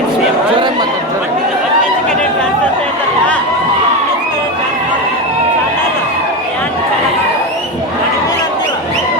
ಜೋರಾಗಿ ಮಾತಾಡ್ತಾರೆ. Uneducated fans ಅಂತ ಹೇಳ್ತಾರಲ್ಲ,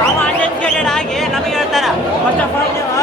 ನಾವು ಅನ್ಎಜುಕೇಟೆಡ್ ಆಗಿ ನಮಗೆ ಹೇಳ್ತಾರ ಫಸ್ಟ್ ಆಫ್ ಆಲ್ ನೀವು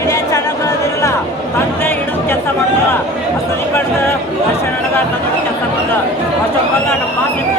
ಇಂಡಿಯನ್ ಚಾನಲ್ ಬರೋದಿರಲ್ಲ, ತಂದೆ ಹಿಡಿದು ಕೆಲಸ ಮಾಡಿದ್ರು ಅಷ್ಟು ನಿಂಬಡ್ದು ದರ್ಶನ ತಂದು ಕೆಲಸ ಮಾಡಿದ್ರು. ಫಸ್ಟ್ ಆಫ್ ಆಲ್ ನಮ್ಮ ಮಾತಿಗೆ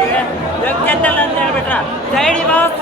ವ್ಯಕ್ತಿಯಂತೆಲ್ಲ ಅಂತ ಹೇಳ್ಬಿಟ್ರ ಜೈಡಿ ಬಾಸ್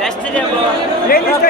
ಬೆಸ್ಟ್ ಇದೆ.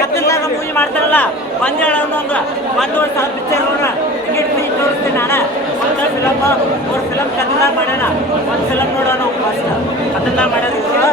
ಕತ್ತಲ್ದಾಗ ಮೂವಿ ಮಾಡ್ತಾರಲ್ಲ, ಒಂದೂವರೆ ಸಾವಿರ ಪಿಕ್ಚರ್ ನೋಡ್ರ ಟಿಕೆಟ್ ಫ್ರೀ ತೋರಿಸ್ತೀನಿ ನಾನು. ಒಂದು ಫಿಲಮ್ 3 ಫಿಲಮ್ ಕತ್ತಲ್ದಾಗ ಮಾಡ್ಯಾನ, ಒಂದು ಫಿಲಮ್ ನೋಡೋಣ ಫಸ್ಟ್ ಕತ್ತಲ್ದಾಗ ಮಾಡ್ಯಾರ ಇವರು.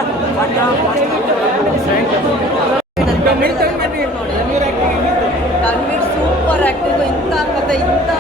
Ranveer super acting. ಇಂಥ ಕಥೆ, ಇಂಥ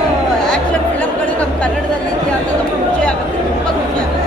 ಆ್ಯಕ್ಷನ್ ಫಿಲಮ್ಗಳು ನಮ್ಮ ಕನ್ನಡದಲ್ಲಿ ಇದೆಯಾ ಅಂತ ನಮ್ಗೆ ಖುಷಿ ಆಗುತ್ತೆ, ತುಂಬ ಖುಷಿ ಆಗುತ್ತೆ.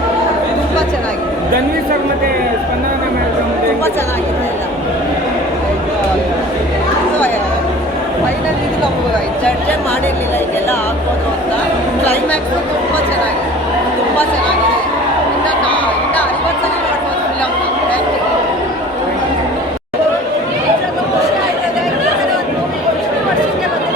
ತುಂಬ ಚೆನ್ನಾಗಿದೆ ಧನ್ವೀರ್ ಸರ್ ಮತ್ತೆ ಸ್ಪಂದನ ಮೇಡಮ್ ತುಂಬ ಚೆನ್ನಾಗಿದೆ ಎಲ್ಲ. ಫೈನಲ್ ಇದು ನಾವು ಜಡ್ಜೇ ಮಾಡಿರಲಿಲ್ಲ ಇದೆಲ್ಲ ಆಗ್ಬೋದು ಅಂತ. ಕ್ಲೈಮ್ಯಾಕ್ಸು ತುಂಬ ಚೆನ್ನಾಗಿದೆ, ತುಂಬ ಚೆನ್ನಾಗಿದೆ. ಇನ್ನು 50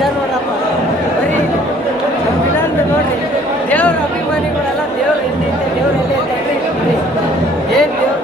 ಸಲ ನೋಡ್ಬೋದು ಫಿಲಮ್. ದೇವ್ರ ಅಭಿಮಾನಿಗಳೆಲ್ಲ ದೇವ್ರು ಎಲ್ಲಿದೆ, ದೇವ್ರು ಎಲ್ಲಿ ಇದೆ ಏನು ದೇವ್ರು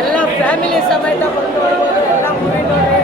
ಎಲ್ಲ ಫ್ಯಾಮಿಲಿ ಸಮೇತ ಬಂದು ಹೋಗ್ಬೋದು. ಎಲ್ಲ ಮೂವಿ ನೋಡಿ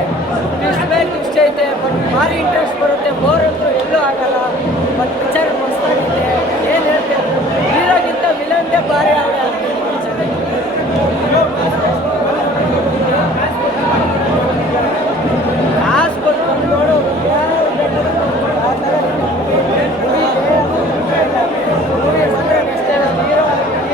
ಇಷ್ಟ ಮೇಲೆ ಇಷ್ಟ ಐತೆ, ಬಟ್ ಭಾರಿ ಇಂಟ್ರೆಸ್ಟ್ ಬರುತ್ತೆ. ಬೋರ್ ಅಂತೂ ಎಲ್ಲೂ ಆಗಲ್ಲ. But picture